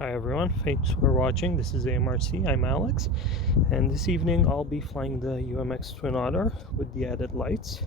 Hi everyone, thanks for watching. This is AMRC, I'm Alex, and this evening I'll be flying the UMX Twin Otter with the added lights.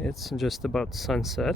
It's just about sunset,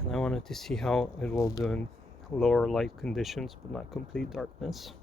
and I wanted to see how it will do in lower light conditions, but not complete darkness.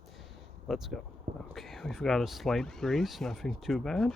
Let's go. Okay, we've got a slight breeze, nothing too bad.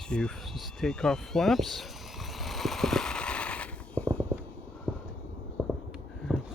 So you just take off flaps.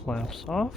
Flaps off.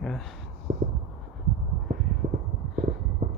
Yeah.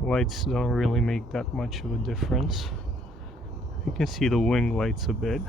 Lights don't really make that much of a difference. You can see the wing lights a bit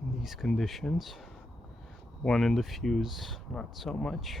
in these conditions. One in the fuse, not so much.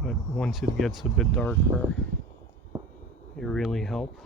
But once it gets a bit darker, they really help.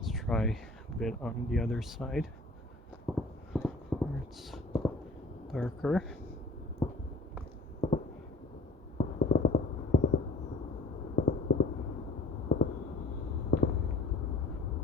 Let's try a bit on the other side where it's darker.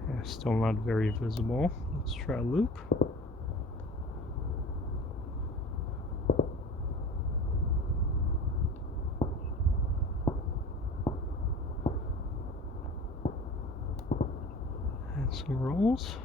Yeah, still not very visible. Let's try a loop. And some rolls.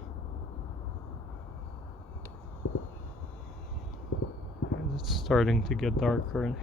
As it's starting to get darker,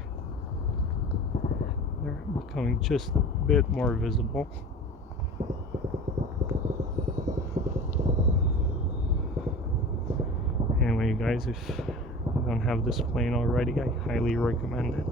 they're becoming just a bit more visible. Anyway, guys, if you don't have this plane already, I highly recommend it.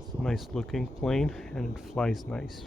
It's a nice looking plane and it flies nice.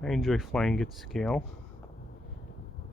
I enjoy flying at scale.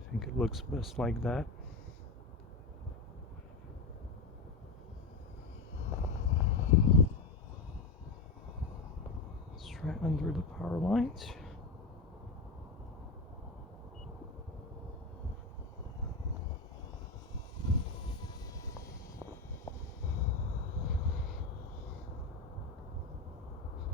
I think it looks best like that. Let's try under the power lines.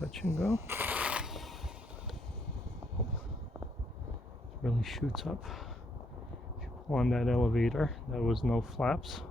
Touch and go. It really shoots up. If you pull on that elevator, there was no flaps.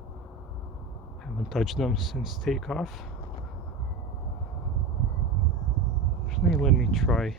Haven't touched them since takeoff. Actually, let me try.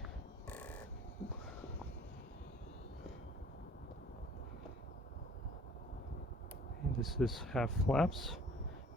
And this is half flaps,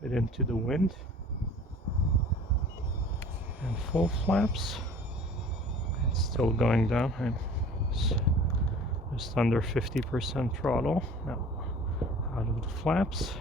bit into the wind. And full flaps. It's still going down. I'm just under 50% throttle. Now out of the flaps.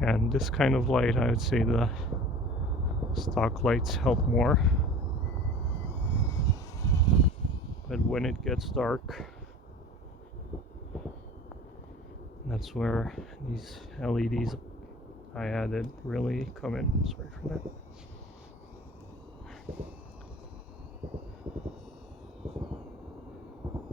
And this kind of light, I would say the stock lights help more. But when it gets dark, that's where these LEDs I added really come in. Sorry for that.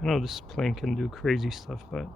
I know this plane can do crazy stuff, but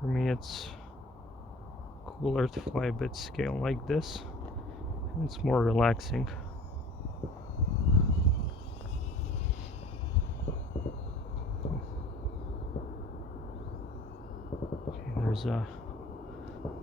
for me it's cooler to fly a bit scale like this. And it's more relaxing. Okay, there's a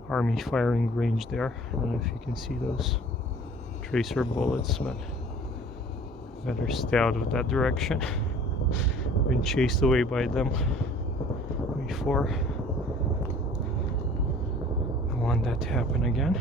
army firing range there. I don't know if you can see those tracer bullets, but better stay out of that direction. Been chased away by them before. don't want that to happen again.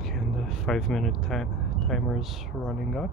Okay, and the 5-minute timer is running out.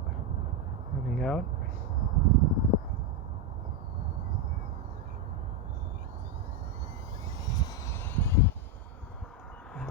And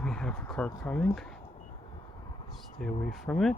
we have a car coming. Stay away from it.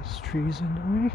There's trees in the way.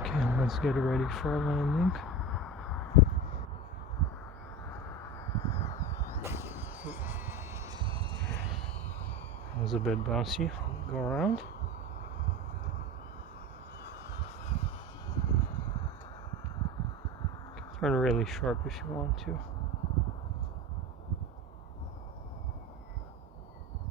Okay, let's get ready for a landing. It was a bit bouncy. Go around. Turn really sharp if you want to.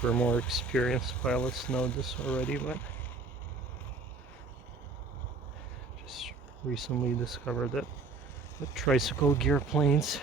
Sure, more experienced pilots know this already, but just recently discovered that the tricycle gear planes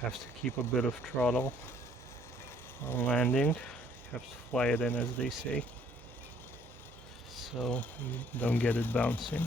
have to keep a bit of throttle on landing. You have to fly it in, as they say, so you don't get it bouncing.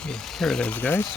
Okay, here it is, guys.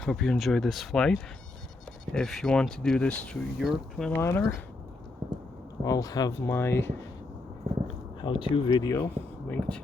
Hope you enjoyed this flight. If you want to do this to your Twin Otter, I'll have my how-to video linked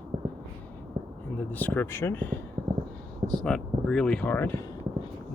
in the description. It's not really hard.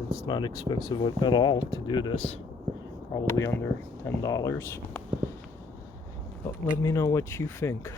It's not expensive at all to do this. Probably under $10. But let me know what you think.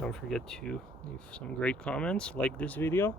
Don't forget to leave some great comments, like this video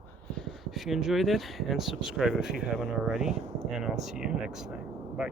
if you enjoyed it, and subscribe if you haven't already. And I'll see you next time. Bye.